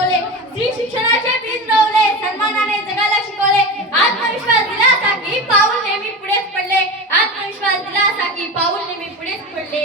बनवले, स्त्री शिक्षणाचे बीज रोवले, सन्मानाने जगाला शिकवले, आत्मविश्वास दिला की पाऊल नेहमी पुढेच पडले, आत्मविश्वास दिला की पाऊल नेहमी पुढेच पडले.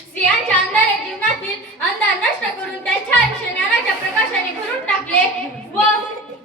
स्त्रियांच्या अंधाऱ्या जीवनातील अंधार नष्ट करून त्यांच्या आयुष्य ज्ञानाच्या प्रकाशाने भरून टाकले व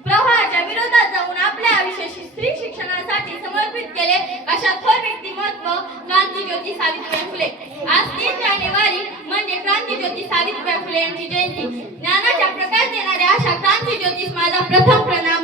प्रवाहाच्या विरोधात जाऊन आपल्या आयुष्याशी स्त्री शिक्षणासाठी समर्पित केले. अशा थोर व्यक्तिमत्व क्रांतीज्योती सावित्रीबाई फुले. आज 3 जानेवारी म्हणजे क्रांतीज्योती सावित्रीबाई फुले यांची जयंती. ज्ञानाचा प्रकाश देणाऱ्या अशा क्रांतीज्योतीस माझा प्रथम प्रणाम.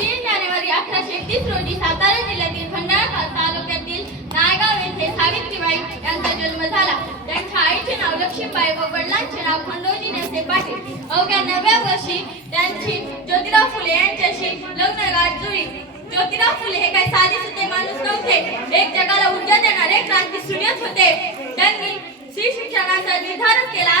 3 जानेवारी 1831 रोजी सातारा जिल्ह्यातील खंडाळा तालुक्यातील नायगाव येथे सावित्रीबाई यांचा जन्म झाला. त्यांच्या आईचे नाव लक्ष्मीबाई व वडिलांचे नाव खंडोजी नेसे पाटील. अवघ्या 9व्या वर्षी त्यांची ज्योतिराव फुले यांच्याशी लग्नगाठ जुळली. ज्योतिराव फुले हे काही साधेसुधे माणूस नव्हते, एक जगाला ऊर्जा देणारे क्रांती सूर्यच होते. त्यांनी स्त्री शिक्षणाचा निर्धारच केला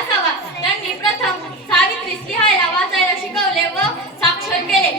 असावा. त्यांनी प्रथम सावित्रीस लिहायला वाचायला शिकवले व साक्षर केले.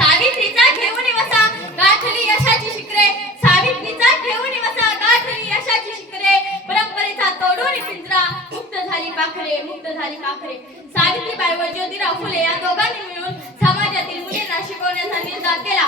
सावित्रीचा घेऊन वसा गाठली यशाची शिखरे, सावित्रीचा घेऊन वसा गाठली यशाची शिखरे, परंपरेचा तोडून पिंजरा, मुक्त झाली पाखरे. सावित्रीबाई व ज्योतिराव फुले या दोघांनी मिळून समाजातील मुलींना शिकवण्याचा निर्धार केला.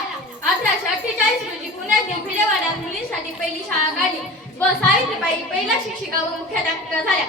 1848 रोजी पुण्यातील भिडेवाड्यात मुलींसाठी पहिली शाळा काढली व सावित्रीबाई पहिल्या शिक्षिका व मुख्याध्यापिका झाल्या.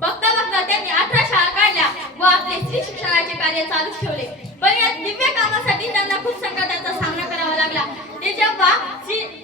बघता त्यांनी 18 शाळा काढल्या व आपले स्त्री शिक्षणाचे कार्य चालू ठेवले. पण या दिव्य कामासाठी त्यांना खूप संकटाचा सामना करावा लागला. ते जेव्हा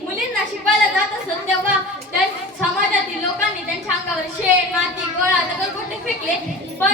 मुलींना शिकवायला जात असत तेव्हा त्या समाजातील लोकांनी त्यांच्या अंगावर शेण, माती, गोळा, दगडगोटे फेकले, पण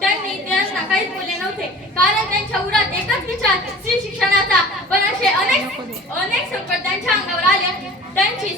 त्यांनी त्यांना काहीच बोलले नव्हते, कारण त्यांच्या उरात एकच विचार स्त्री शिक्षणाचा. पण असे अनेक संकट त्यांच्या अंगावर आले. त्यांची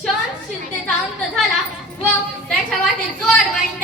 सहनशीलतेचा अंत झाला व त्यांच्या वाटेत जो अडवाईन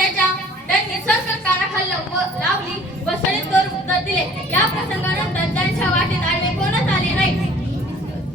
त्यांनी संकटाला खाल्लं लावली व सळीतोर उत्तर दिले. या प्रसंगानंतर त्यांच्या वाटेत आडवे कोणच आले नाही.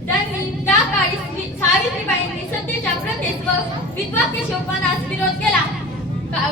त्यांनी त्या काळी सावित्रीबाईंनी सत्तेच्या प्रथेस व विधवा केशवपणास विरोध केला.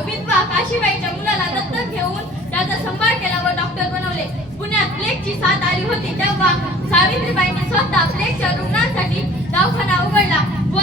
विधवा काशीबाईच्या मुलाला दत्तक घेऊन त्याचा सांभाळ केला व डॉक्टर बनवले. पुण्यात प्लेगची साथ आली होती तेव्हा सावित्रीबाईंनी स्वतः प्लेगच्या रुग्णांसाठी दवाखाना उघडला व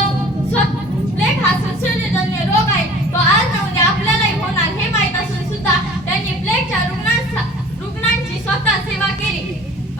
प्लेग हा संसर्गजन्य रोग आहे, तो आज ना उद्या आपल्यालाही होणार हे माहीत असून सुद्धा त्यांनी प्लेगच्या रुग्णांची स्वतः सेवा केली.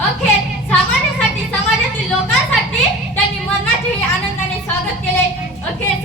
अखेर समाजासाठी, समाजातील लोकांसाठी त्यांनी मरणाचेही आनंदाने स्वागत केले. अखेर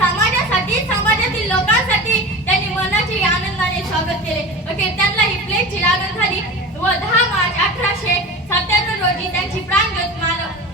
त्यांना ही प्लेगची लागण झाली व 10 मार्च 1897 रोजी त्यांची प्राणज्योत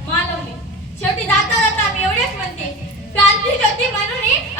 मालवली. शेवटी जाता मी एवढेच म्हणते, क्रांतीज्योती म्हणून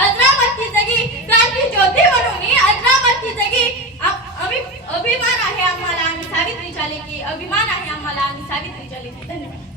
अजरामरची जगी, क्रांतीज्योती म्हणून अजरामरची जगी. अभिमान आहे आम्हाला आम्ही सावित्रीच्या लेकी, अभिमान आहे आम्हाला आम्ही सावित्रीच्या लेकी. धन्यवाद.